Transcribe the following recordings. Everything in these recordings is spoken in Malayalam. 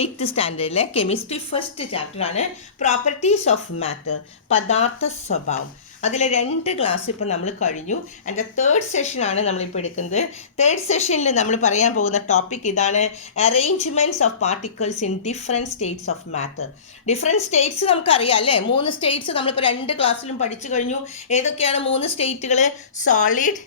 8th സ്റ്റാൻഡേർഡിലെ കെമിസ്ട്രി ഫസ്റ്റ് ചാപ്റ്ററാണ് പ്രോപ്പർട്ടീസ് ഓഫ് മാറ്റർ, പദാർത്ഥ സ്വഭാവം. അതിലെ 2 ക്ലാസ് ഇപ്പോൾ നമ്മൾ കഴിഞ്ഞു. അതിൻ്റെ 3rd സെഷനാണ് നമ്മളിപ്പോൾ എടുക്കുന്നത്. 3rd സെഷനിൽ നമ്മൾ പറയാൻ പോകുന്ന ടോപ്പിക് ഇതാണ്: arrangements of particles in different States of matter. Different States നമുക്കറിയാം അല്ലേ? 3 സ്റ്റേറ്റ്സ് നമ്മളിപ്പോൾ 2 ക്ലാസ്സിലും പഠിച്ചു കഴിഞ്ഞു. ഏതൊക്കെയാണ് 3 സ്റ്റേറ്റുകൾ? Solid,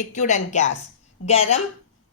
liquid and gas. ഖരം,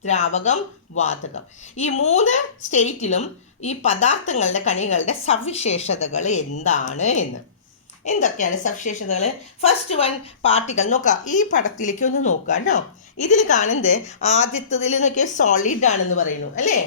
ദ്രാവകം, വാതകം. ഈ 3 സ്റ്റേറ്റിലും ഈ പദാർത്ഥങ്ങളുടെ കണികളുടെ സവിശേഷതകൾ എന്താണ് എന്ന്. എന്തൊക്കെയാണ് സവിശേഷതകൾ? First one, particle. നോക്കാം, ഈ പടത്തിലേക്ക് ഒന്ന് നോക്കുക കേട്ടോ. ഇതിൽ കാണുന്നത് ആദ്യത്തതിൽ നോക്കിയാൽ സോളിഡ് ആണെന്ന് പറയുന്നു അല്ലേ?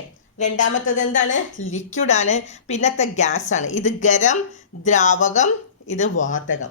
രണ്ടാമത്തത് എന്താണ്? ലിക്വിഡ് ആണ്. പിന്നത്തെ ഗ്യാസ് ആണ്. ഇത് ഖരം, ദ്രാവകം, ഇത് വാതകം.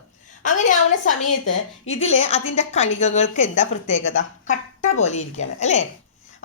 അങ്ങനെ ആവുന്ന സമയത്ത് ഇതിൽ അതിൻ്റെ കണികകൾക്ക് എന്താ പ്രത്യേകത? കട്ട പോലെ ഇരിക്കുകയാണ് അല്ലേ?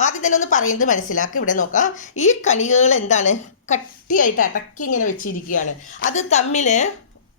ആദ്യം തന്നെ ഒന്ന് പറയുന്നത് മനസ്സിലാക്കുക. ഇവിടെ നോക്കാം, ഈ കണികകൾ എന്താണ്? കട്ടിയായിട്ട് അടക്കി ഇങ്ങനെ വെച്ചിരിക്കുകയാണ്. അത് തമ്മിൽ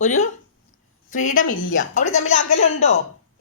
ഒരു ഫ്രീഡം ഇല്ല. അവർ തമ്മിൽ അകലുണ്ടോ?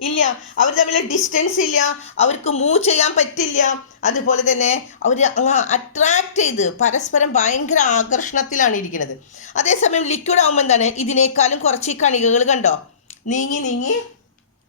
ഇല്ല. അവർ തമ്മിൽ ഡിസ്റ്റൻസ് ഇല്ല. അവർക്ക് മൂവ് ചെയ്യാൻ പറ്റില്ല. അതുപോലെ തന്നെ അവർ അട്രാക്റ്റ് ചെയ്ത് പരസ്പരം ഭയങ്കര ആകർഷണത്തിലാണ് ഇരിക്കുന്നത്. അതേസമയം ലിക്വിഡ് ആകുമ്പോൾ എന്താണ്? ഇതിനേക്കാളും കുറച്ച് ഈ കണികകൾ കണ്ടോ നീങ്ങി നീങ്ങി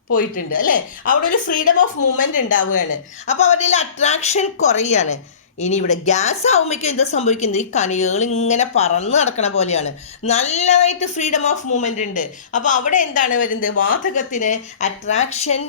പോയിട്ടുണ്ട് അല്ലേ? അവിടെ ഒരു ഫ്രീഡം ഓഫ് മൂവ്മെൻറ്റ് ഉണ്ടാവുകയാണ്. അപ്പോൾ അവരുടെ അട്രാക്ഷൻ കുറയാണ്. ഇനി ഇവിടെ ഗ്യാസ് ആകുമ്പോഴേക്കും എന്താ സംഭവിക്കുന്നത്? ഈ കണികകൾ ഇങ്ങനെ പറന്ന് നടക്കണ പോലെയാണ്. നല്ലതായിട്ട് ഫ്രീഡം ഓഫ് മൂവ്മെൻ്റ് ഉണ്ട്. അപ്പോൾ അവിടെ എന്താണ് വരുന്നത്? വാതകത്തിന് അട്രാക്ഷൻ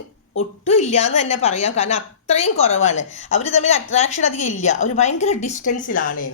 ഒട്ടും ഇല്ല എന്ന് തന്നെ പറയാം. കാരണം അത്രയും കുറവാണ്. അവർ തമ്മിൽ അട്രാക്ഷൻ അധികം ഇല്ല. അവർ ഭയങ്കര ഡിസ്റ്റൻസിലാണ്.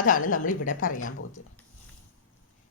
അതാണ് നമ്മളിവിടെ പറയാൻ പോകുന്നത്.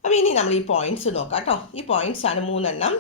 അപ്പോൾ ഇനി നമ്മൾ ഈ പോയിൻറ്റ്സ് നോക്കാം കേട്ടോ. ഈ പോയിൻറ്റ്സ് ആണ് 3 എണ്ണം.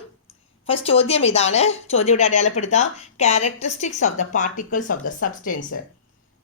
ഫസ്റ്റ് ചോദ്യം ഇതാണ്. ചോദ്യം ഇവിടെ അടയാളപ്പെടുത്താം: characteristics of the particles of the substance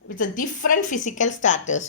with different physical status.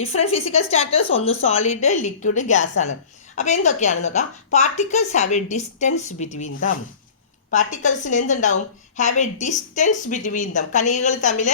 Different physical status ഒന്ന് സോളിഡ്, ലിക്വിഡ്, ഗ്യാസ് ആണ്. അപ്പോൾ എന്തൊക്കെയാണെന്ന് നോക്കാം. Particles have a distance between them. പാർട്ടിക്കിൾസിന് എന്തുണ്ടാവും? Have a distance between them. കണികകൾ തമ്മിൽ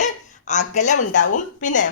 അകലം ഉണ്ടാവും. പിന്നെ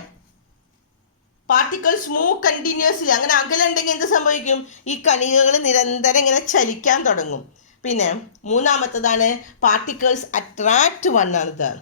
പാർട്ടിക്കിൾസ് മൂവ് കണ്ടിന്യൂസ്ലി. അങ്ങനെ അകലം ഉണ്ടെങ്കിൽ എന്ത് സംഭവിക്കും? ഈ കണികകൾ നിരന്തരം ഇങ്ങനെ ചലിക്കാൻ തുടങ്ങും. പിന്നെ മൂന്നാമത്തതാണ് പാർട്ടിക്കിൾസ് അട്രാക്റ്റ് വൺ അനദർ.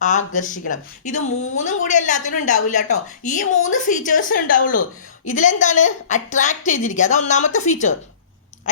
ആകർഷിക്കണം. ഇത് 3ഉം കൂടി എല്ലാത്തിനും ഉണ്ടാവില്ല കേട്ടോ. ഈ 3 ഫീച്ചേഴ്സ് ഉണ്ടാവുള്ളൂ. ഇതിലെന്താണ്? അട്രാക്റ്റ് ചെയ്തിരിക്കുക. അത് ഒന്നാമത്തെ ഫീച്ചർ,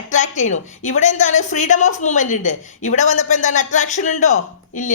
അട്രാക്റ്റ് ചെയ്യുന്നു. ഇവിടെ എന്താണ്? ഫ്രീഡം ഓഫ് മൂവ്മെൻ്റ് ഉണ്ട്. ഇവിടെ വന്നപ്പോൾ എന്താണ്? അട്രാക്ഷൻ ഉണ്ടോ? ഇല്ല.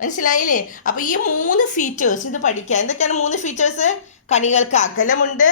മനസ്സിലായില്ലേ? അപ്പോൾ ഈ 3 ഫീച്ചേഴ്സ് ഇത് പഠിക്കുക. എന്തൊക്കെയാണ് 3 ഫീച്ചേഴ്സ്? കണികൾക്ക് അകലമുണ്ട്,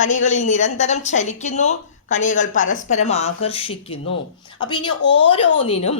കണികളിൽ നിരന്തരം ചലിക്കുന്നു, കണികകൾ പരസ്പരം ആകർഷിക്കുന്നു. അപ്പോൾ ഇനി ഓരോന്നിനും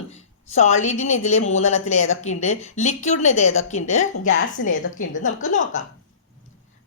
സോളിഡിന് ഇതിൽ 3 എണ്ണത്തിൽ ഏതൊക്കെയുണ്ട്, ലിക്വിഡിന് ഇത് ഏതൊക്കെയുണ്ട്, ഗ്യാസിന് ഏതൊക്കെയുണ്ട് നമുക്ക് നോക്കാം.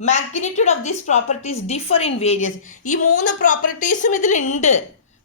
Magnitude of these properties differ in various. ഈ 3 പ്രോപ്പർട്ടീസും ഇതിലുണ്ട്.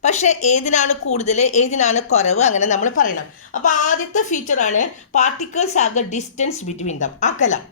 പക്ഷേ ഏതിനാണ് കൂടുതൽ, ഏതിനാണ് കുറവ്, അങ്ങനെ നമ്മൾ പറയണം. അപ്പോൾ ആദ്യത്തെ ഫീച്ചറാണ് particles have the distance between them. അകലം.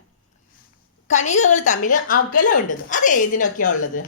കണികകൾ തമ്മിൽ അകലം ഉണ്ടെന്ന്. അത് ഏതിനൊക്കെയാണ് ഉള്ളത്?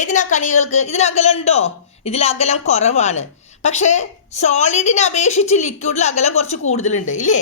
ഏതിനാ കണികൾക്ക്? ഇതിന് അകലമുണ്ടോ? ഇതിൽ അകലം കുറവാണ്. പക്ഷേ സോളിഡിനെ അപേക്ഷിച്ച് ലിക്വിഡിൽ അകലം കുറച്ച് കൂടുതലുണ്ട് ഇല്ലേ?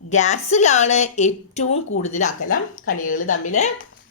ഗ്യാസിലാണ് ഏറ്റവും കൂടുതൽ അകലം കണികകൾ തമ്മിൽ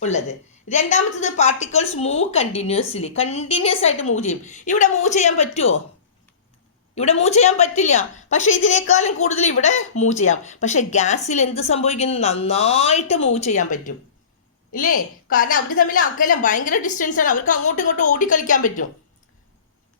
ഉള്ളത്. രണ്ടാമത്തത് പാർട്ടിക്കിൾസ് മൂവ് കണ്ടിന്യൂസ്ലി. കണ്ടിന്യൂസ് ആയിട്ട് മൂവ് ചെയ്യും. ഇവിടെ മൂവ് ചെയ്യാൻ പറ്റുമോ? ഇവിടെ മൂവ് ചെയ്യാൻ പറ്റില്ല. പക്ഷേ ഇതിനേക്കാളും കൂടുതൽ ഇവിടെ മൂവ് ചെയ്യാം. പക്ഷേ ഗ്യാസിൽ എന്ത് സംഭവിക്കുന്നു? നന്നായിട്ട് മൂവ് ചെയ്യാൻ പറ്റും ഇല്ലേ? കാരണം അവർ തമ്മിൽ അകലം ഭയങ്കര ഡിസ്റ്റൻസ് ആണ്. അവർക്ക് അങ്ങോട്ടും ഇങ്ങോട്ടും ഓടിക്കളിക്കാൻ പറ്റും.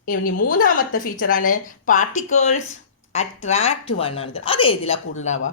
ഇനി മൂന്നാമത്തെ ഫീച്ചറാണ് പാർട്ടിക്കിൾസ് അട്രാക്റ്റ് വൺ ആണ്. അത് ഏതിലാണ് കൂടുതലാവുക?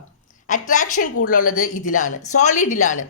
അട്രാക്ഷൻ കൂടുതലുള്ളത് ഇതിലാണ്, സോളിഡിലാണ്.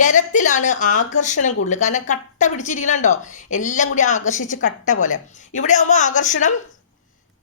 ഖരത്തിലാണ് ആകർഷണം കൂടുതൽ. കാരണം കട്ട പിടിച്ചിരിക്കണുണ്ടോ? എല്ലാം കൂടി ആകർഷിച്ച് കട്ട പോലെ. ഇവിടെ ആകുമ്പോൾ ആകർഷണം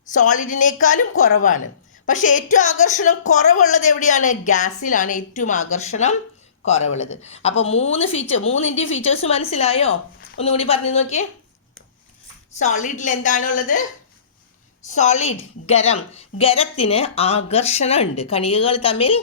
സോളിഡിനേക്കാളും കുറവാണ്. പക്ഷേ ഏറ്റവും ആകർഷണം കുറവുള്ളത് എവിടെയാണ്? ഗ്യാസിലാണ് ഏറ്റവും ആകർഷണം കുറവുള്ളത്. അപ്പോൾ 3 ഫീച്ചേഴ്സ് മനസ്സിലായോ? ഒന്നുകൂടി പറഞ്ഞു നോക്കിയേ. സോളിഡിൽ എന്താണുള്ളത്? സോളിഡ് ഖരം. ഖരത്തിന് ആകർഷണം ഉണ്ട്. കണികകൾ തമ്മിൽ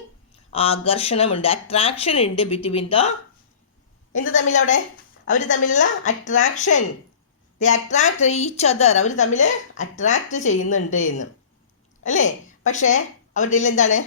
ആകർഷണമുണ്ട്, അട്രാക്ഷൻ ഉണ്ട് ബിറ്റ്വീൻ ദ എന്ത് തമ്മിൽ? അവിടെ അവർ തമ്മിലുള്ള അട്രാക്ഷൻ. ദേ അട്രാക്ട് ഈച്ച് അതർ. അവർ തമ്മിൽ അട്രാക്റ്റ് ചെയ്യുന്നുണ്ട് എന്ന് അല്ലേ? പക്ഷേ അവരുടെ എന്താണ്?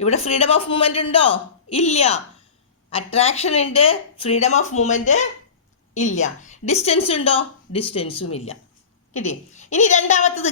ഇവിടെ ഫ്രീഡം ഓഫ് മൂവ്മെൻ്റ് ഉണ്ടോ? ഇല്ല. അട്രാക്ഷൻ ഉണ്ട്, ഫ്രീഡം ഓഫ് മൂവ്മെൻറ്റ് ഇല്ല. ഡിസ്റ്റൻസ് ഉണ്ടോ? ഡിസ്റ്റൻസും ഇല്ല. കിട്ടി. ഇനി രണ്ടാമത്തത്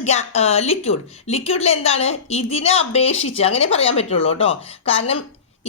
ലിക്വിഡ്. ലിക്വിഡിൽ എന്താണ്? ഇതിനെ അപേക്ഷിച്ച് അങ്ങനെ പറയാൻ പറ്റുള്ളൂ കേട്ടോ. കാരണം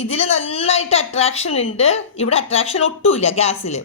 ഇതിൽ നന്നായിട്ട് അട്രാക്ഷൻ ഉണ്ട്, ഇവിടെ അട്രാക്ഷൻ ഒട്ടുമില്ല ഗ്യാസിൽ.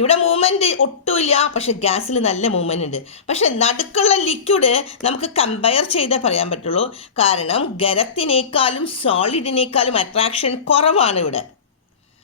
ഇവിടെ മൂവ്മെൻറ്റ് ഒട്ടുമില്ല, പക്ഷെ ഗ്യാസിൽ നല്ല മൂവ്മെൻ്റ് ഉണ്ട്. പക്ഷെ നടുക്കുള്ള ലിക്വിഡ് നമുക്ക് കമ്പയർ ചെയ്തേ പറയാൻ പറ്റുള്ളൂ. കാരണം ഖരത്തിനേക്കാളും സോളിഡിനേക്കാളും അട്രാക്ഷൻ കുറവാണ് ഇവിടെ.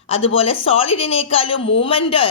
അതുപോലെ സോളിഡിനേക്കാളും മൂവ്മെൻറ്റ്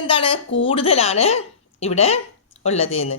എന്താണ് കൂടുതലാണ് ഇവിടെ ഉള്ളത് എന്ന്.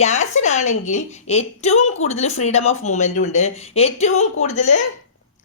ഗ്യാസിനാണെങ്കിൽ ഏറ്റവും കൂടുതൽ ഫ്രീഡം ഓഫ് മൂവ്മെൻറ്റും ഉണ്ട്, ഏറ്റവും കൂടുതൽ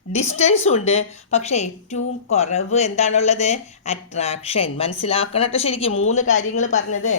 ഡിസ്റ്റൻസും ഉണ്ട്, പക്ഷേ ഏറ്റവും കുറവ് എന്താണുള്ളത്? അട്രാക്ഷൻ. മനസ്സിലാക്കണം കേട്ടോ ശരിക്കും 3 കാര്യങ്ങൾ പറഞ്ഞത്.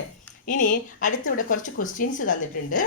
ഇനി അടുത്തിവിടെ കുറച്ച് ക്വസ്റ്റ്യൻസ് തന്നിട്ടുണ്ട്.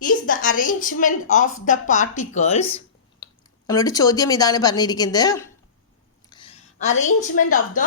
Is the arrangement of the particles, നമ്മളോട് ചോദ്യം ഇതാണ് പറഞ്ഞിരിക്കുന്നത്, arrangement of the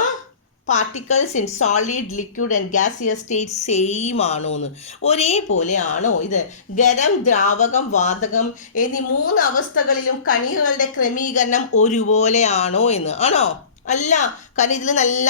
particles in solid, liquid and gaseous state same ആണോ എന്ന്. ഒരേപോലെ ആണോ ഇത്? ഖരം, ദ്രാവകം, വാതകം എന്നീ 3 അവസ്ഥകളിലും കണികകളുടെ ക്രമീകരണം ഒരുപോലെ ആണോ എന്ന്. ആണോ? അല്ല. കാരണം ഇതിൽ നല്ല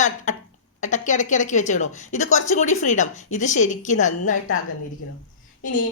അടക്കി വെച്ചിടണം. ഇത് കുറച്ചും കൂടി ഫ്രീഡം, ഇത് ശരിക്കും നന്നായിട്ട് അകന്നിരിക്കണം. ഇനി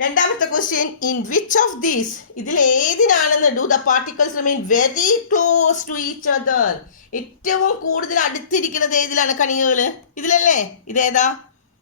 രണ്ടാമത്തെ question, in which of these, ഇതിൽ ഏതിനാണെന്ന് do the particles remain very close to each other, ഏറ്റവും കൂടുതൽ അടുത്തിരിക്കുന്നത് ഏതിലാണ് കണികകൾ? ഇതിലല്ലേ? ഇതേതാ?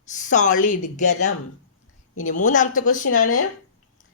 സോളിഡ്, ഖരം. ഇനി മൂന്നാമത്തെ ക്വസ്റ്റ്യൻ ആണ്,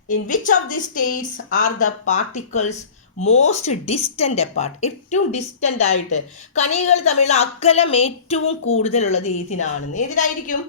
in which of the states are the particles most distant apart, ഏറ്റവും ഡിസ്റ്റൻ്റ് ആയിട്ട് കണികകൾ തമ്മിലുള്ള അകലം ഏറ്റവും കൂടുതലുള്ളത് ഏതിനാണെന്ന്. ഏതിനായിരിക്കും?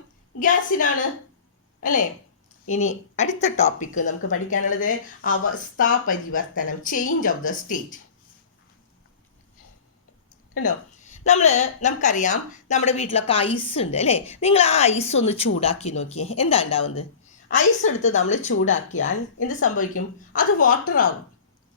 ഗ്യാസിനാണ് അല്ലേ? ഇനി അടുത്ത ടോപ്പിക്ക് നമുക്ക് പഠിക്കാനുള്ളത് അവസ്ഥാ പരിവർത്തനം, ചേഞ്ച് ഓഫ് ദ സ്റ്റേറ്റ്. കണ്ടോ, നമുക്കറിയാം നമ്മുടെ വീട്ടിലൊക്കെ ഐസ് ഉണ്ട് അല്ലേ? നിങ്ങൾ ആ ഐസ് ഒന്ന് ചൂടാക്കി നോക്കിയേ, എന്താ ഉണ്ടാവുന്നത്? ഐസ് എടുത്ത് നമ്മൾ ചൂടാക്കിയാൽ എന്ത് സംഭവിക്കും? അത് വാട്ടർ ആകും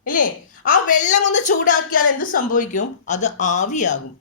അല്ലേ? ആ വെള്ളം ഒന്ന് ചൂടാക്കിയാൽ എന്ത് സംഭവിക്കും? അത് ആവിയാകും.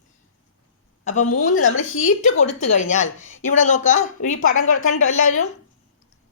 അപ്പം നമ്മൾ ഹീറ്റ് കൊടുത്തു കഴിഞ്ഞാൽ, ഇവിടെ നോക്കാം, ഈ പടം കണ്ടോ എല്ലാവരും?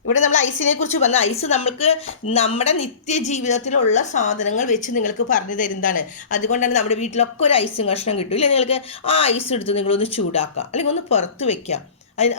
ഇവിടെ നമ്മൾ ഐസിനെ കുറിച്ച് പറഞ്ഞ, ഐസ് നമ്മൾക്ക് നമ്മുടെ നിത്യജീവിതത്തിലുള്ള സാധനങ്ങൾ വെച്ച് നിങ്ങൾക്ക് പറഞ്ഞു തരുന്നതാണ്. അതുകൊണ്ടാണ് നമ്മുടെ വീട്ടിലൊക്കെ ഒരു ഐസും കഷ്ണം കിട്ടും ഇല്ലേ? നിങ്ങൾക്ക് ആ ഐസ് എടുത്ത് നിങ്ങളൊന്ന് ചൂടാക്കാം, അല്ലെങ്കിൽ ഒന്ന് പുറത്ത് വയ്ക്കാം.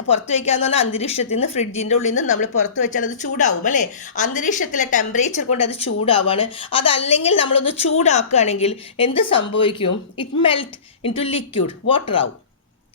പുറത്ത് വയ്ക്കുക എന്ന് പറഞ്ഞാൽ അന്തരീക്ഷത്തിൽ നിന്ന്, ഫ്രിഡ്ജിൻ്റെ ഉള്ളിൽ നിന്ന് നമ്മൾ പുറത്ത് വെച്ചാൽ അത് ചൂടാവും അല്ലേ? അന്തരീക്ഷത്തിലെ ടെമ്പറേച്ചർ കൊണ്ട് അത് ചൂടാവാണ്. അതല്ലെങ്കിൽ നമ്മളൊന്ന് ചൂടാക്കുകയാണെങ്കിൽ എന്ത് സംഭവിക്കും? It melt in to liquid, water ആവും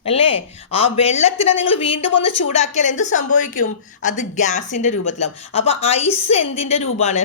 അല്ലേ? ആ വെള്ളത്തിനെ നിങ്ങൾ വീണ്ടും ഒന്ന് ചൂടാക്കിയാൽ എന്ത് സംഭവിക്കും? അത് ഗ്യാസിൻ്റെ രൂപത്തിലാവും. അപ്പോൾ ഐസ് എന്തിൻ്റെ രൂപമാണ്?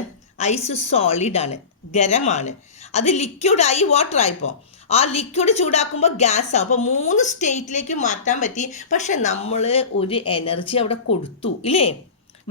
ഐസ് സോളിഡാണ്, ഖരമാണ്. അത് ലിക്വിഡായി വാട്ടറായിപ്പോൾ ആ ലിക്വിഡ് ചൂടാക്കുമ്പോൾ ഗ്യാസ് ആവും. അപ്പോൾ 3 സ്റ്റേറ്റിലേക്ക് മാറ്റാൻ പറ്റി. പക്ഷെ നമ്മൾ ഒരു എനർജി അവിടെ കൊടുത്തു ഇല്ലേ?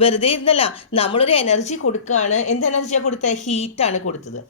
വെറുതെ ഇരുന്നല്ല, നമ്മളൊരു എനർജി കൊടുക്കുകയാണ്. എന്ത് എനർജിയാണ് കൊടുത്തത്? ഹീറ്റാണ് കൊടുത്തത്.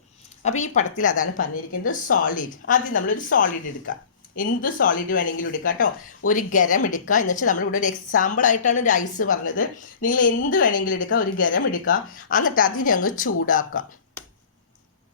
അപ്പോൾ ഈ പടത്തിൽ അതാണ് പറഞ്ഞിരിക്കുന്നത്, സോളിഡ്. ആദ്യം നമ്മളൊരു സോളിഡ് എടുക്കുക, എന്ത് സോളിഡ് വേണമെങ്കിലും എടുക്കുക കേട്ടോ. ഒരു ഖരം എടുക്കുക, എന്ന് വെച്ചാൽ നമ്മളിവിടെ ഒരു എക്സാമ്പിൾ ആയിട്ടാണ് ഒരു ഐസ് പറഞ്ഞത്. നിങ്ങൾ എന്ത് വേണമെങ്കിലും എടുക്കുക, ഒരു ഖരം എടുക്കുക, എന്നിട്ട് അതിനെ അങ്ങ് ചൂടാക്കുക.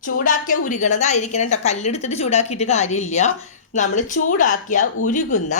ചൂടാക്കിയ ഉരുകണതായിരിക്കണം കേട്ടോ, കല്ലെടുത്തിട്ട് ചൂടാക്കിയിട്ട് കാര്യമില്ല. നമ്മൾ ചൂടാക്കിയ ഉരുകുന്ന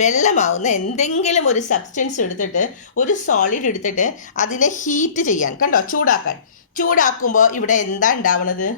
വെള്ളമാവുന്ന എന്തെങ്കിലും ഒരു സബ്സ്റ്റൻസ് എടുത്തിട്ട്, ഒരു സോളിഡ് എടുത്തിട്ട് അതിനെ ഹീറ്റ് ചെയ്യാൻ, കണ്ടോ, ചൂടാക്കാൻ. ചൂടാക്കുമ്പോൾ ഇവിടെ എന്താ ഉണ്ടാവണത്?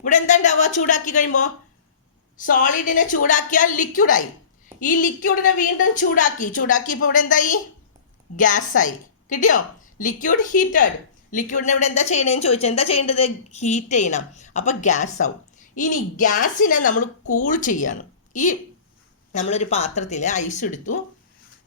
ഇവിടെ എന്താ ഉണ്ടാവുക? ചൂടാക്കി കഴിയുമ്പോൾ സോളിഡിനെ ചൂടാക്കിയാൽ ലിക്വിഡായി. ഈ ലിക്വിഡിനെ വീണ്ടും ചൂടാക്കിയപ്പോൾ ഇവിടെ എന്തായി? ഗ്യാസായി. കിട്ടിയോ? Liquid heated. ലിക്വിഡിനെ ഇവിടെ എന്താ ചെയ്യണമെന്ന് ചോദിച്ചാൽ എന്താ ചെയ്യേണ്ടത്? ഹീറ്റ് ചെയ്യണം. അപ്പോൾ ഗ്യാസ് ആവും. ഇനി ഗ്യാസിനെ നമ്മൾ കൂൾ ചെയ്യാണ്. ഈ നമ്മളൊരു പാത്രത്തിൽ ഐസ് എടുത്തു,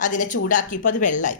അതിനെ ചൂടാക്കിയപ്പോൾ അത് വെള്ളമായി.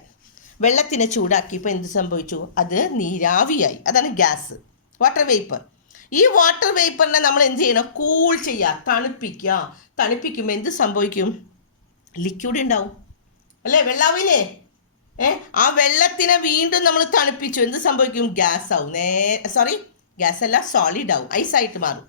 വെള്ളത്തിനെ ചൂടാക്കിയപ്പോൾ എന്ത് സംഭവിച്ചു? അത് നീരാവിയായി. അതാണ് ഗ്യാസ്, വാട്ടർ വേപ്പർ. ഈ വാട്ടർ വേപ്പറിനെ നമ്മൾ എന്ത് ചെയ്യണം? കൂൾ ചെയ്യുക, തണുപ്പിക്കുക. തണുപ്പിക്കുമ്പോൾ എന്ത് സംഭവിക്കും? ലിക്വിഡ് ഉണ്ടാവും അല്ലേ? വെള്ളാവില്ലേ? ആ വെള്ളത്തിനെ വീണ്ടും നമ്മൾ തണുപ്പിച്ചു, എന്ത് സംഭവിക്കും? ഗ്യാസ് ആവും. ഗ്യാസ് അല്ല, സോളിഡ് ആവും, ഐസായിട്ട് മാറും.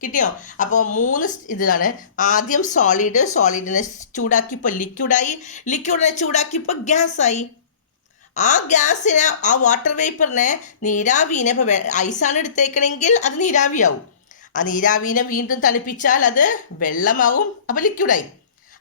കിട്ടിയോ? അപ്പോൾ 3 ഇതാണ്. ആദ്യം സോളിഡിനെ ചൂടാക്കിയപ്പോൾ ലിക്വിഡായി, ലിക്വിഡിനെ ചൂടാക്കിയപ്പോൾ ഗ്യാസായി. ആ ഗ്യാസിനെ, ആ വാട്ടർ വേപ്പറിനെ, നീരാവീനെ, ഇപ്പോൾ ഐസാണ് എടുത്തേക്കണമെങ്കിൽ അത് നീരാവിയാവും. ആ നീരാവീനെ വീണ്ടും തണുപ്പിച്ചാൽ അത് വെള്ളമാവും, അപ്പോൾ ലിക്വിഡായി.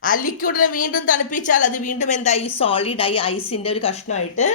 ആ ലിക്വിഡിനെ വീണ്ടും തണുപ്പിച്ചാൽ അത് വീണ്ടും എന്തായി? സോളിഡായി, ഐസിൻ്റെ ഒരു കഷ്ണമായിട്ട്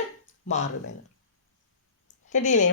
മാറുമെന്ന്. കേട്ടില്ലേ?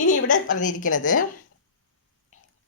ഇനി ഇവിടെ പറഞ്ഞിരിക്കുന്നത്,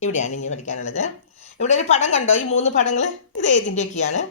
ഇവിടെയാണ് ഇനി പഠിക്കാനുള്ളത്. ഇവിടെ ഒരു പടം കണ്ടോ? ഈ 3 പടങ്ങൾ, ഇത് ഏതിൻ്റെയൊക്കെയാണ്?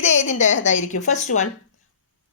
ഇത് ഏതിൻ്റെതായിരിക്കും? ഫസ്റ്റ് വൺ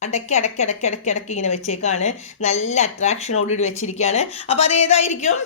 ഇടയ്ക്ക് ഇങ്ങനെ വെച്ചേക്കാണ്, നല്ല അട്രാക്ഷനോടുകൂടി വെച്ചിരിക്കുകയാണ്. അപ്പോൾ അത് ഏതായിരിക്കും?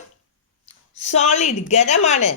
സോളിഡ് ഖരമാണ്.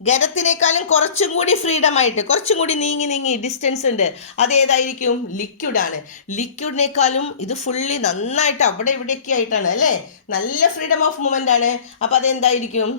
ഖരത്തിനേക്കാളും കുറച്ചും കൂടി ഫ്രീഡം ആയിട്ട് കുറച്ചും കൂടി നീങ്ങി ഡിസ്റ്റൻസ് ഉണ്ട്. അതേതായിരിക്കും? ലിക്വിഡാണ്. ലിക്വിഡിനേക്കാളും ഇത് ഫുള്ളി നന്നായിട്ട് അവിടെ ഇവിടെയൊക്കെ ആയിട്ടാണ് അല്ലേ, നല്ല ഫ്രീഡം ഓഫ് മൂവ്മെൻ്റ് ആണ്. അപ്പോൾ അതെന്തായിരിക്കും?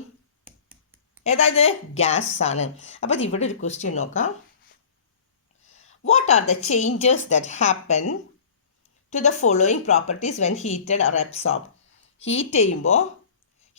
ഏതായത്? ഗ്യാസ് ആണ്. അപ്പോൾ അത് ഇവിടെ ഒരു ക്വസ്റ്റ്യൻ നോക്കാം. What are the changes that happen to the following properties when heated or absorb? Heat ചെയ്യുമ്പോൾ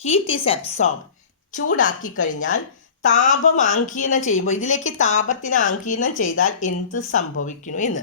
ഹീറ്റ് ഈസ് അബ്സോർബ്, ചൂടാക്കി കഴിഞ്ഞാൽ താപം ആങ്കീരണം ചെയ്യുമ്പോൾ ഇതിലേക്ക് താപത്തിനെ ആങ്കീരണം ചെയ്താൽ എന്ത് സംഭവിക്കുന്നു എന്ന്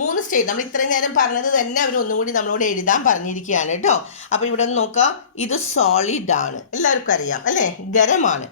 3 സ്റ്റേറ്റ് നമ്മൾ ഇത്രയും നേരം പറഞ്ഞത് തന്നെ അവർ ഒന്നുകൂടി നമ്മളോട് എഴുതാൻ പറഞ്ഞിരിക്കുകയാണ് കേട്ടോ. അപ്പോൾ ഇവിടെ ഒന്ന് നോക്കാം. ഇത് സോളിഡ് ആണ്, എല്ലാവർക്കും അറിയാം അല്ലേ, ഖരമാണ്.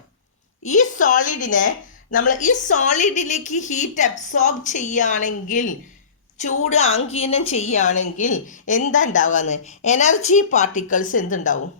ഈ സോളിഡിനെ നമ്മൾ ഈ സോളിഡിലേക്ക് ഹീറ്റ് അബ്സോർബ് ചെയ്യുകയാണെങ്കിൽ, ചൂട് ആങ്കീരണം ചെയ്യുകയാണെങ്കിൽ എന്താ ഉണ്ടാവുകയെന്ന്? എനർജി പാർട്ടിക്കിൾസ് എന്തുണ്ടാവും?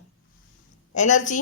എനർജി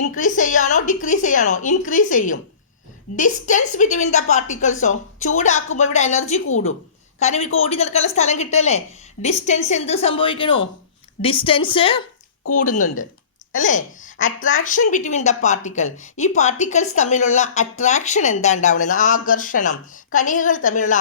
ഇൻക്രീസ് ചെയ്യുകയാണോ ഡിക്രീസ് ചെയ്യുകയാണോ? ഇൻക്രീസ് ചെയ്യും. ഡിസ്റ്റൻസ് ബിറ്റ്വീൻ ദ പാർട്ടിക്കിൾസോ? ചൂടാക്കുമ്പോൾ ഇവിടെ എനർജി കൂടും, കാരണം ഇവർക്ക് ഓടി നടക്കാനുള്ള സ്ഥലം കിട്ടല്ലേ. ഡിസ്റ്റൻസ് എന്ത് സംഭവിക്കണോ? ഡിസ്റ്റൻസ് കൂടുന്നുണ്ട് അല്ലേ. അട്രാക്ഷൻ ബിറ്റ്വീൻ ദ പാർട്ടിക്കിൾ, ഈ പാർട്ടിക്കിൾസ് തമ്മിലുള്ള അട്രാക്ഷൻ എന്താ ഉണ്ടാവുന്നത്? ആകർഷണം. കണികകൾ തമ്മിലുള്ള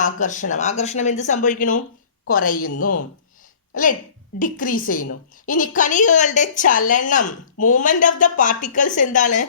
ആകർഷണം എന്ത് സംഭവിക്കുന്നു? കുറയുന്നു അല്ലേ, ഡിക്രീസ് ചെയ്യുന്നു. ഇനി കണികകളുടെ ചലനം, മൂവ്മെന്റ് ഓഫ് ദ പാർട്ടിക്കിൾസ് എന്താണ്?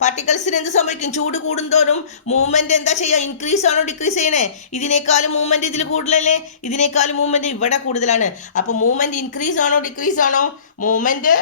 പാർട്ടിക്കിൾസിന് എന്ത് സംഭവിക്കും? ചൂട് കൂടുന്തോറും മൂവ്മെന്റ് എന്താ ചെയ്യുക? ഇൻക്രീസ് ആണോ ഡിക്രീസ് ചെയ്യണേ? ഇതിനേക്കാളും മൂവ്മെന്റ് ഇതിൽ കൂടുതലല്ലേ, ഇതിനേക്കാളും മൂവ്മെന്റ് ഇവിടെ കൂടുതലാണ്. അപ്പോൾ മൂവ്മെന്റ് ഇൻക്രീസ് ആണോ ഡിക്രീസ് ആണോ? Movement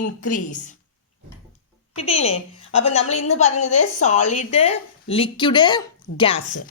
increase. കിട്ടിയില്ലേ? അപ്പം നമ്മൾ ഇന്ന് പറഞ്ഞത് സോളിഡ്, ലിക്വിഡ്, ഗ്യാസ്.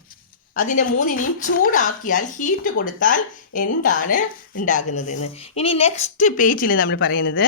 അതിനെ മൂന്നിനെയും ചൂടാക്കിയാൽ, ഹീറ്റ് കൊടുത്താൽ എന്താണ് ഉണ്ടാകുന്നത് എന്ന്. ഇനി നെക്സ്റ്റ് പേജിൽ നമ്മൾ പറയുന്നത്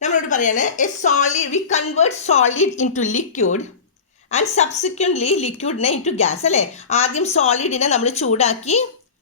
നമ്മളോട് പറയാണ് we convert solid in to liquid and subsequently ലിക്വിഡിനെ ഇൻ ടു ഗ്യാസ് അല്ലേ. ആദ്യം സോളിഡിനെ നമ്മൾ ചൂടാക്കി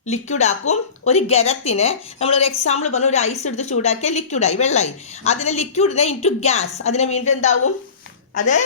ലിക്വിഡ് ആക്കും. ഒരു ഖരത്തിന് നമ്മളൊരു എക്സാമ്പിൾ പറഞ്ഞു, ഒരു ഐസ് എടുത്ത് ചൂടാക്കിയാൽ ലിക്വിഡായി, വെള്ളമായി. അതിനെ ലിക്വിഡിനെ ഇൻ ടു ഗ്യാസ്, അതിനെ വീണ്ടും എന്താവും? അത്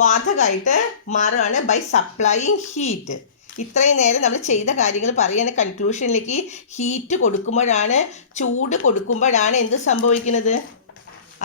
വാതകമായിട്ട് മാറുകയാണ് ബൈ സപ്ലൈയിങ് ഹീറ്റ്. ഇത്രയും നേരം നമ്മൾ ചെയ്ത കാര്യങ്ങൾ പറയുന്ന കൺക്ലൂഷനിലേക്ക് ഹീറ്റ് കൊടുക്കുമ്പോഴാണ്, ചൂട് കൊടുക്കുമ്പോഴാണ് എന്ത് സംഭവിക്കുന്നത്?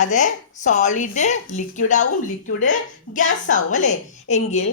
അത് സോളിഡ് ലിക്വിഡാവും, ലിക്വിഡ് ഗ്യാസ് ആവും അല്ലേ. എങ്കിൽ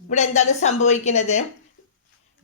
ഇവിടെ എന്താണ് സംഭവിക്കുന്നത്?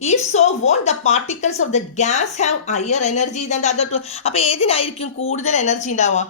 If so, won't the particles of the gas have higher energy than the other two? അപ്പോൾ ഏതിനായിരിക്കും കൂടുതൽ എനർജി ഉണ്ടാവുക?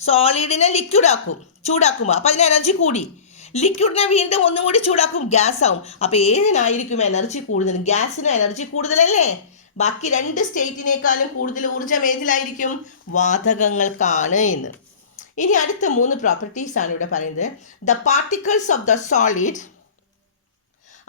സോളിഡിനെ ലിക്വിഡ് ആക്കും, ചൂടാക്കുമ്പോൾ അപ്പോൾ അതിന് എനർജി കൂടി. ലിക്വിഡിനെ വീണ്ടും ഒന്നും കൂടി ചൂടാക്കും, ഗ്യാസ് ആവും. അപ്പോൾ ഏതിനായിരിക്കും എനർജി കൂടുതൽ? ഗ്യാസിന് എനർജി കൂടുതലല്ലേ. ബാക്കി 2 സ്റ്റേറ്റിനേക്കാളും കൂടുതൽ ഊർജ്ജം ഏതിലായിരിക്കും? വാതകങ്ങൾക്കാണ് എന്ന്. ഇനി അടുത്ത 3 പ്രോപ്പർട്ടീസാണ് ഇവിടെ പറയുന്നത്. The particles of the solid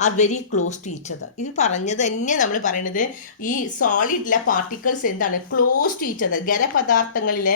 are very close to each other. ഇത് പറഞ്ഞത് തന്നെ നമ്മൾ പറയുന്നത് ഈ സോളിഡിലെ പാർട്ടിക്കിൾസ് എന്താണ്? Close to each other. ഖരപദാർത്ഥങ്ങളിലെ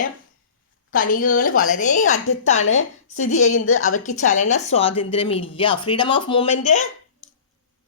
കണികകൾ വളരെ അടുത്താണ് സ്ഥിതി ചെയ്യുന്നത്. അവയ്ക്ക് ചലന സ്വാതന്ത്ര്യമില്ല, ഫ്രീഡം ഓഫ് മൂവ്മെൻറ്റ്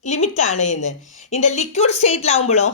ലിമിറ്റാണ് എന്ന്. ഇതിൻ്റെ ലിക്വിഡ് സ്റ്റേറ്റിലാവുമ്പോഴോ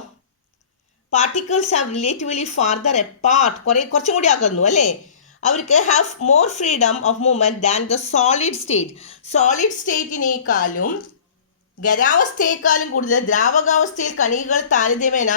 particles have relatively farther apart, കുറച്ചും കൂടി അകന്നു അല്ലേ. അവർക്ക് have more freedom of movement than the solid state. Solid സ്റ്റേറ്റിനേക്കാളും ഖരാവസ്ഥയേക്കാളും കൂടുതൽ ദ്രാവകാവസ്ഥയിൽ കണികകൾ താരതമ്യേന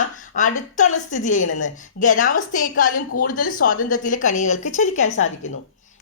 അടുത്താണ് സ്ഥിതി ചെയ്യുന്നത്. ഖരാവസ്ഥയേക്കാളും കൂടുതൽ സ്വാതന്ത്ര്യത്തിൽ കണികൾക്ക് ചലിക്കാൻ സാധിക്കുന്നു.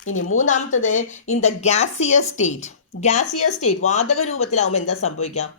ഇനി മൂന്നാമത്തത് ഇൻ ദ ഗ്യാസിയസ് സ്റ്റേറ്റ് വാതക രൂപത്തിലാവുമ്പോൾ എന്താ സംഭവിക്കുക?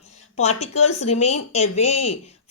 Particles remain away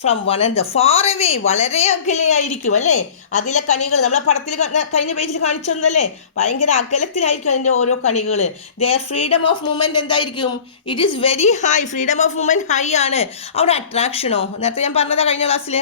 from one and far away, വളരെ അകലെയായിരിക്കും അല്ലേ. അതിലെ കണികൾ നമ്മളെ പടത്തിൽ കഴിഞ്ഞ പേജിൽ കാണിച്ചതല്ലേ, ഭയങ്കര അകലത്തിലായിരിക്കും അതിൻ്റെ ഓരോ കണികൾ. ദെയർ ഫ്രീഡം ഓഫ് മൂവ്മെൻറ്റ് എന്തായിരിക്കും? It is very high. Freedom of movement high ആണ്. അവിടെ അട്രാക്ഷനോ? നേരത്തെ ഞാൻ പറഞ്ഞതാ കഴിഞ്ഞ ക്ലാസ്സിൽ.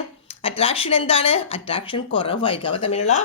അട്രാക്ഷൻ എന്താണ്? അട്രാക്ഷൻ കുറവായിരിക്കും, അവ തമ്മിലുള്ള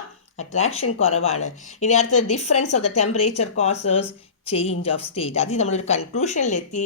അട്രാക്ഷൻ കുറവാണ്. ഇനി അടുത്ത difference of the temperature causes change of state. അതിൽ നമ്മളൊരു കൺക്ലൂഷനിലെത്തി.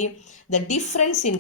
ദ ഡിഫറൻസ് ഇൻ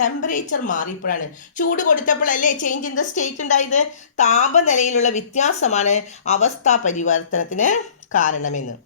ടെമ്പറേച്ചർ മാറിയപ്പോഴാണ്, ചൂട് കൊടുത്തപ്പോഴല്ലേ ചേഞ്ച് ഇൻ ദ സ്റ്റേറ്റ് ഉണ്ടായത്. താപനിലയിലുള്ള വ്യത്യാസമാണ് അവസ്ഥാ പരിവർത്തനത്തിന് കാരണമെന്ന്.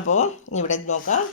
അപ്പോൾ ഇവിടെ നോക്കാം.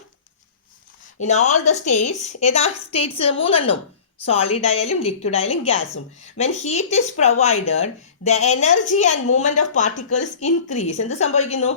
ഇൻ ഓൾ ദ സ്റ്റേറ്റ്സ്, ഏതാ സ്റ്റേറ്റ്സ്? 3 സോളിഡ് ആയാലും ലിക്വിഡ് ആയാലും ഗ്യാസും. When heat is provided the energy and movement of particles increase. എന്ത് സംഭവിക്കുന്നു?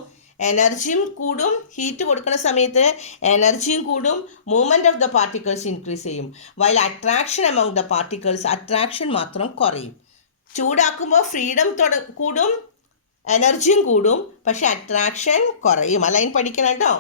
എനർജിയും കൂടും. ഹീറ്റ് കൊടുക്കുന്ന സമയത്ത് എനർജിയും കൂടും, movement of the particles increase ചെയ്യും. While attraction among the particles, attraction മാത്രം കുറയും. ചൂടാക്കുമ്പോൾ ഫ്രീഡം കൂടും, എനർജിയും കൂടും, പക്ഷെ അട്രാക്ഷൻ കുറയും. ആ ലൈൻ പഠിക്കണം കേട്ടോ.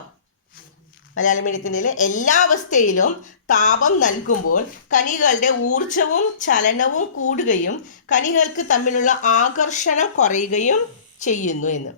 മലയാളം മീഡിയത്തിൻ്റെ എല്ലാ അവസ്ഥയിലും താപം നൽകുമ്പോൾ കണികളുടെ ഊർജവും ചലനവും കൂടുകയും കണികൾക്ക് തമ്മിലുള്ള ആകർഷണം കുറയുകയും ചെയ്യുന്നു എന്ന്.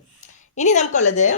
ഇനി നമുക്കുള്ളത്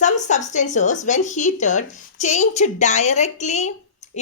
some substances when heated change directly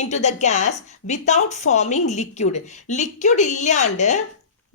into the gas without forming liquid.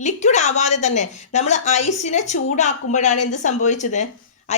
Liquid ആവാതെ തന്നെ നമ്മൾ ഐസിനെ ചൂടാക്കുമ്പോഴാണ് എന്ത് സംഭവിച്ചത്?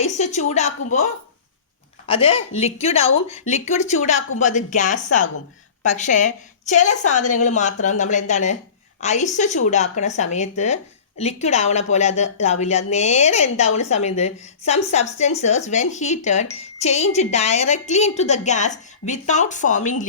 ഐസ് ചൂടാക്കുമ്പോൾ അത് ലിക്വിഡ് ആവും, ലിക്വിഡ് ചൂടാക്കുമ്പോൾ അത് ഗ്യാസ് ആകും. പക്ഷേ ചില സാധനങ്ങൾ മാത്രം നമ്മൾ എന്താണ്, ഐസ് ചൂടാക്കുന്ന സമയത്ത് ലിക്വിഡ് ആവണ പോലെ അത് ആവില്ല. നേരെ എന്താവുന്ന സമയത്ത് some substances when heated change directly into the gas without forming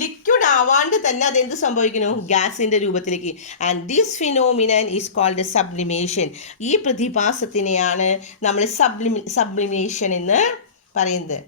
liquid ആവാണ്ട് തന്നെ അതെന്ത് സംഭവിക്കുന്നു? ഗ്യാസിൻ്റെ രൂപത്തിലേക്ക്. And this phenomenon is called sublimation. ഈ പ്രതിഭാസത്തിനെയാണ് നമ്മൾ സബ്ലിമേഷൻ എന്ന് പറയുന്നത്.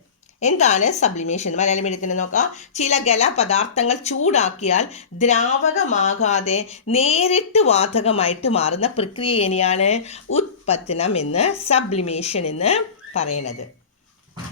എന്താണ് സബ്ലിമേഷൻ? മലയാളം മീഡിയത്തിന് നോക്കാം. ചില ഖരപദാർത്ഥങ്ങൾ ചൂടാക്കിയാൽ ദ്രാവകമാകാതെ നേരിട്ട് വാതകമായിട്ട് മാറുന്ന പ്രക്രിയയാണ് ഉത്പത്തനം എന്ന്, സബ്ലിമേഷൻ എന്ന് പറയുന്നത്.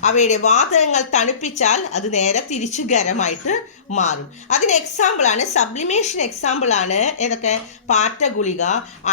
അവയുടെ വാതകങ്ങൾ തണുപ്പിച്ചാൽ അത് നേരെ തിരിച്ചു ഖരമായിട്ട് മാറും. അതിന് എക്സാമ്പിളാണ് സബ്ലിമേഷൻ. എക്സാമ്പിളാണ് ഏതൊക്കെ? പാറ്റ ഗുളിക,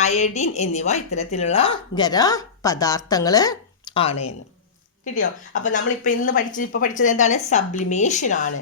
അയഡിൻ എന്നിവ ഇത്തരത്തിലുള്ള ഖരപദാർത്ഥങ്ങൾ ആണ് എന്ന്. കിട്ടിയോ? അപ്പോൾ നമ്മളിപ്പോൾ പഠിച്ചത് എന്താണ്? സബ്ലിമേഷൻ ആണ്.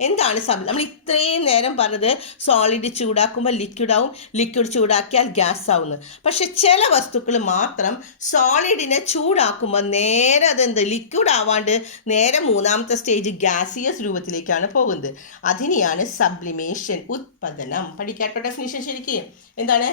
എന്താണ് നമ്മൾ ഇത്രയും നേരം പറഞ്ഞത് സോളിഡ് ചൂടാക്കുമ്പോൾ ലിക്വിഡ് ആവും, ലിക്വിഡ് ചൂടാക്കിയാൽ ഗ്യാസ് ആവുന്നു. പക്ഷെ ചില വസ്തുക്കൾ മാത്രം സോളിഡിനെ ചൂടാക്കുമ്പോൾ നേരെ അതെന്ത് ലിക്വിഡ് ആവാണ്ട് നേരെ മൂന്നാമത്തെ സ്റ്റേജ് ഗ്യാസിയസ് രൂപത്തിലേക്കാണ് പോകുന്നത്. അതിനെയാണ് സബ്ലിമേഷൻ, ഉത്പതനം. പഠിക്കാട്ടോ ഡെഫിനിഷൻ ശരിക്കും എന്താണ്?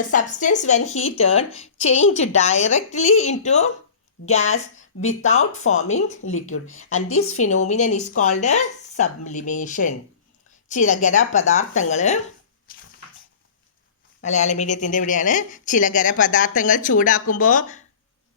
The substance when heated change directly into gas without forming liquid, and this phenomenon is called sublimation. ചില ഖരപദാർത്ഥങ്ങൾ, മലയാള മീഡിയത്തിൻ്റെ ഇവിടെയാണ്, ചില ഖരപദാർത്ഥങ്ങൾ ചൂടാക്കുമ്പോൾ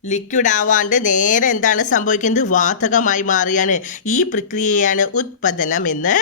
ലിക്വിഡ് ആവാണ്ട് നേരെ എന്താണ് സംഭവിക്കുന്നത്? വാതകമായി മാറുകയാണ്. ഈ പ്രക്രിയയാണ് ഉത്പതനം എന്ന്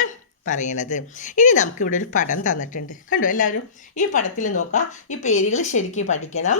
പറയണത്. ഇനി നമുക്കിവിടെ ഒരു പടം തന്നിട്ടുണ്ട്, കണ്ടോ എല്ലാവരും? ഈ പടത്തിൽ നോക്കാം. ഈ പേരുകൾ ശരിക്കും പഠിക്കണം.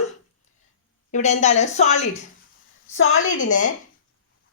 ഇവിടെ എന്താണ്?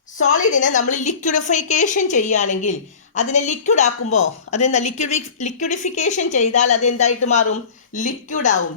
സോളിഡിനെ നമ്മൾ ലിക്വിഡിഫിക്കേഷൻ ചെയ്യുകയാണെങ്കിൽ, അതിനെ ലിക്വിഡ് ആക്കുമ്പോൾ അതെന്താ ലിക്വിഡിഫിക്കേഷൻ ചെയ്താൽ അതെന്തായിട്ട് മാറും? ലിക്വിഡ് ആവും.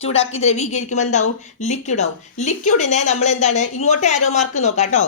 ചൂടാക്കി ദ്രവീകരിക്കുമ്പോൾ എന്താവും? ലിക്വിഡ് ആവും. ലിക്വിഡിനെ നമ്മൾ എന്താണ്, ഇങ്ങോട്ട് ആരോ മാർക്ക് നോക്കാം കേട്ടോ.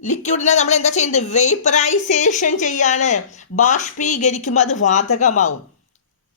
ലിക്വിഡിനെ നമ്മൾ എന്താ ചെയ്യുന്നത്? വേപ്പറൈസേഷൻ ചെയ്യാണ്. ബാഷ്പീകരിക്കുമ്പോൾ അത് വാതകമാവും.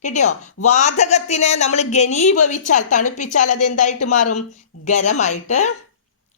കിട്ടിയോ? വാതകത്തിനെ നമ്മൾ ഘനീഭവിച്ചാൽ, തണുപ്പിച്ചാൽ അതെന്തായിട്ട് മാറും? ഖരമായിട്ട്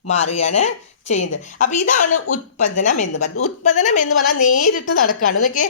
മാറുകയാണ് ചെയ്യുന്നത്. അപ്പം ഇതാണ് ഉത്പതനം എന്ന് പറയുന്നത്. ഉത്പതനം എന്ന് പറഞ്ഞാൽ നേരിട്ട് നടക്കുകയാണ്. ഇതൊക്കെ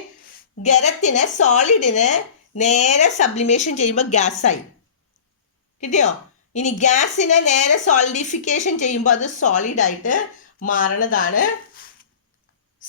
ഖരത്തിനെ, സോളിഡിനെ നേരെ സബ്ലിമേഷൻ ചെയ്യുമ്പോൾ ഗ്യാസായി. കിട്ടിയോ? ഇനി ഗ്യാസിനെ നേരെ സോളിഡിഫിക്കേഷൻ ചെയ്യുമ്പോൾ അത് സോളിഡായിട്ട് മാറണതാണ്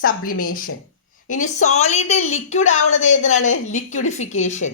സബ്ലിമേഷൻ. ഇനി സോളിഡ് ലിക്വിഡ് ആവുന്നത് ഏതാണ്? ലിക്വിഡിഫിക്കേഷൻ.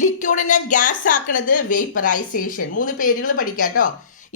ലിക്വിഡിനെ ഗ്യാസ് ആക്കണത് വേപ്പറൈസേഷൻ. 3 പേരുകൾ പഠിക്കാം കേട്ടോ.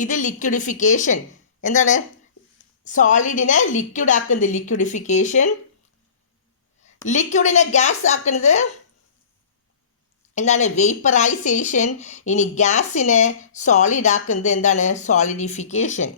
ഇത് ലിക്വിഡിഫിക്കേഷൻ. എന്താണ്? സോളിഡിനെ ലിക്വിഡ് ആക്കുന്നത് ലിക്വിഡിഫിക്കേഷൻ. ലിക്വിഡിനെ ഗ്യാസ് ആക്കുന്നത് എന്താണ്? വേപ്പറൈസേഷൻ. ഇനി ഗ്യാസിനെ സോളിഡ് ആക്കുന്നത് എന്താണ്? സോളിഡിഫിക്കേഷൻ.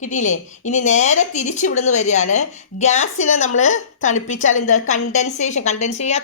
കിട്ടിയില്ലേ? ഇനി നേരെ തിരിച്ചിവിടുന്ന് വരികയാണ്. ഗ്യാസിനെ നമ്മൾ തണുപ്പിച്ചാൽ എന്താ? കണ്ടൻസേഷൻ ചെയ്യാൻ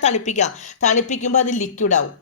തണുപ്പിക്കുമ്പോൾ അത് ലിക്വിഡ് ആവും.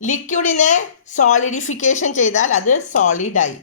ലിക്വിഡിനെ സോളിഡിഫിക്കേഷൻ ചെയ്താൽ അത് സോളിഡായി.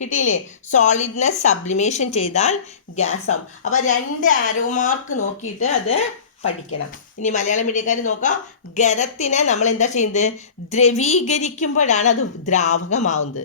കിട്ടിയില്ലേ? സോളിഡിനെ സബ്ലിമേഷൻ ചെയ്താൽ ഗ്യാസ് ആവും. അപ്പോൾ 2 ആരോ മാർക്ക് നോക്കിയിട്ട് അത് പഠിക്കണം. ഇനി മലയാളം മീഡിയക്കാർ നോക്കാം. ഖരത്തിനെ നമ്മൾ എന്താ ചെയ്യുന്നത്? ദ്രവീകരിക്കുമ്പോഴാണ് അത് ദ്രാവകമാവുന്നത്.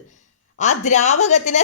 ആ ദ്രാവകത്തിനെ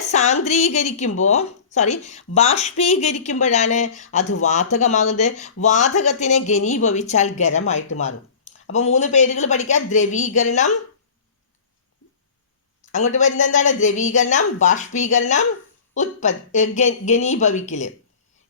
ബാഷ്പീകരിക്കുമ്പോഴാണ് അത് വാതകമാകുന്നത്. വാതകത്തിനെ ഘനീഭവിച്ചാൽ ഖരമായിട്ട് മാറും. അപ്പോൾ 3 പേരുകൾ പഠിക്കാം. ദ്രവീകരണം, അങ്ങോട്ട് വരുന്ന എന്താണ്? ദ്രവീകരണം, ബാഷ്പീകരണം, ഘനീഭവിക്കൽ.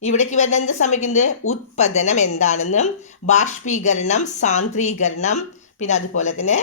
ഇവിടേക്ക് വരുന്ന എന്ത് സംഭവിക്കുന്നത്? ഉത്പതനം എന്താണെന്നും, ബാഷ്പീകരണം, സാന്ദ്രീകരണം, പിന്നെ അതുപോലെ തന്നെ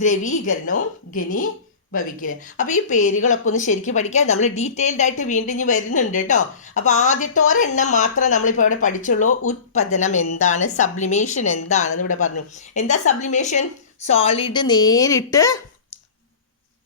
ദ്രവീകരണവും ഘനീഭവിക്കൽ. അപ്പോൾ ഈ പേരുകളൊക്കെ ഒന്ന് ശരിക്കും പഠിക്കാൻ നമ്മൾ ഡീറ്റെയിൽഡ് ആയിട്ട് വീണ്ടും ഇനി വരുന്നുണ്ട് കേട്ടോ. അപ്പോൾ ആദ്യത്തെ ഒരെണ്ണം മാത്രമേ നമ്മളിപ്പോൾ ഇവിടെ പഠിച്ചുള്ളൂ. ഉത്പതനം എന്താണ്, സബ്ലിമേഷൻ എന്താണെന്ന് ഇവിടെ പറഞ്ഞു. എന്താ സബ്ലിമേഷൻ? സോളിഡ് നേരിട്ട്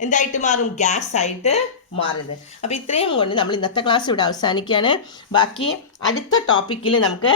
എന്തായിട്ട് മാറും? ഗ്യാസ് ആയിട്ട് മാറുന്നത്. അപ്പോൾ ഇത്രയും കൊണ്ട് നമ്മൾ ഇന്നത്തെ ക്ലാസ് ഇവിടെ അവസാനിക്കുകയാണ്. ബാക്കി അടുത്ത ടോപ്പിക്കിൽ നമുക്ക്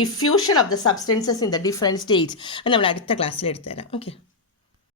diffusion of the substances in the different States നമ്മൾ അടുത്ത ക്ലാസ്സിൽ എടുത്തു തരാം. ഓക്കെ.